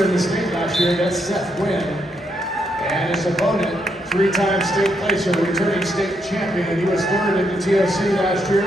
third in the state last year. That's Seth Wynn. And his opponent, three-time state placer, returning state champion. He was third in the TOC last year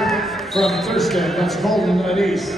from Thurston. That's Colton East.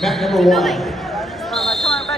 Mat number 1.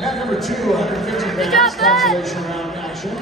Mat number 2, 150 pounds, consolation round action.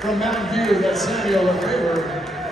From Mountain View, that's Samuel Lefebvre.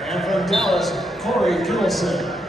And from Dallas, Corey Kittleson.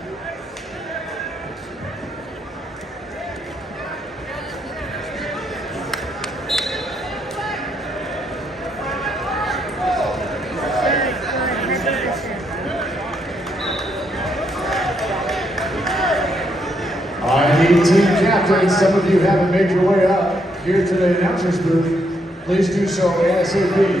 I need team captains. Some of you haven't made your way up here to the announcer's booth. Please do so ASAP.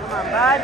Come on, bud.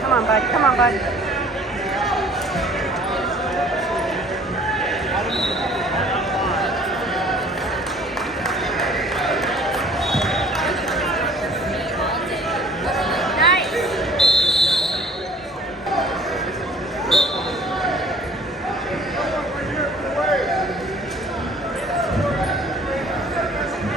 Come on, bud. Come on, bud.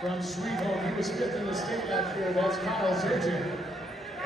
From Sweet Home, he was fifth in the state last year. That's Kyle Zurchin.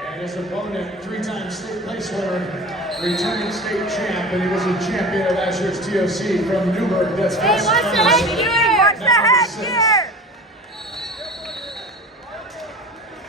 And his opponent, three-time state place winner, returning state champ, and he was a champion of last year's TOC from Newburgh. That's Hey, watch the headgear! Watch the headgear!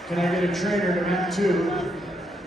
Can I get a trainer to mat 2?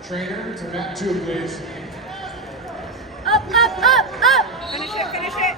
Trainer to mat 2, please. Up, up, up, up! Finish it, finish it!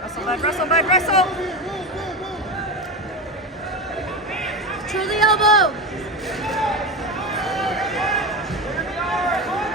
Wrestle, bud, wrestle, bud, wrestle! Control the elbow!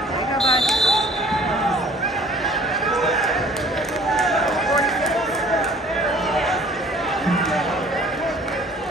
There you go, bud.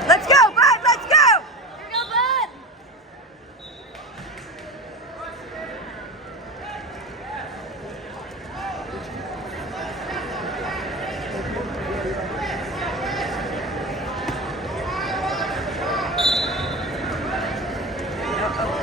Let's go, bud, let's go! Here you go, bud!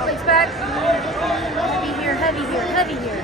Legs back. Heavy here, heavy here, heavy here.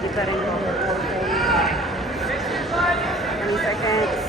Keep that in. 20 seconds.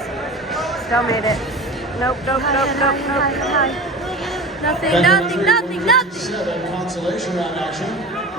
Still made it. Nope, nope, nope, nope, nope. Nothing, nothing, nothing, nothing. 7 consolation round action.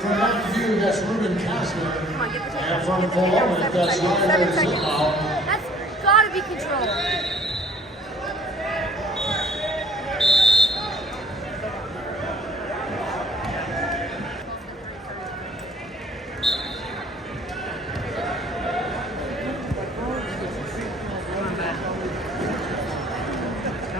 From Mountain View, that's Ruben Kasman. Come on, get the And from Kelowna, that's Ryder 7 seconds. Zipau. That's gotta be controlled.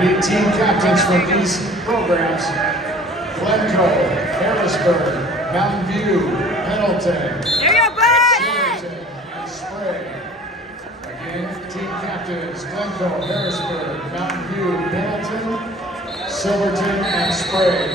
I need team captains from these programs. Glencoe, Harrisburg, Mountain View, Pendleton, There you go, bud! Silverton, and Sprague. Again, team captains, Glencoe, Harrisburg, Mountain View, Pendleton, Silverton, and Sprague.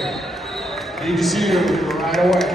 Need to see you right away.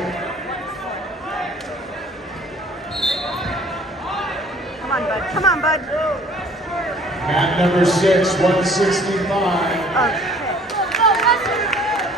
Come on, bud. Come on, bud. Mat number 6, 165. Okay.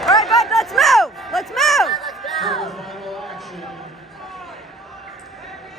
All right, bud, let's move. Let's move. Final action.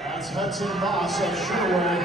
That's Hudson Moss of Sherwood.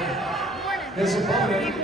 His opponent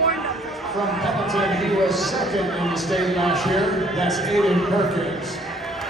from Pendleton, he was second in the state last year. That's Aiden Perkins.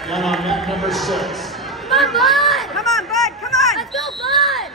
Down on mat number 6. Come on, bud. Come on, bud. Come on. Let's go, bud.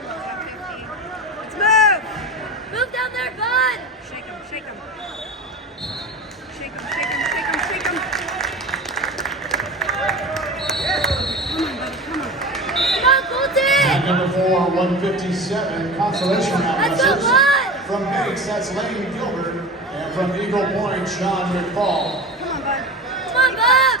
157, consolation round Let's go, wrestlers. Bud! From Banks, that's Lane Gilbert. And from Eagle Point, Sean McFall. Come on, Bob!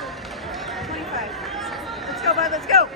25. Let's go, Bud. Let's go.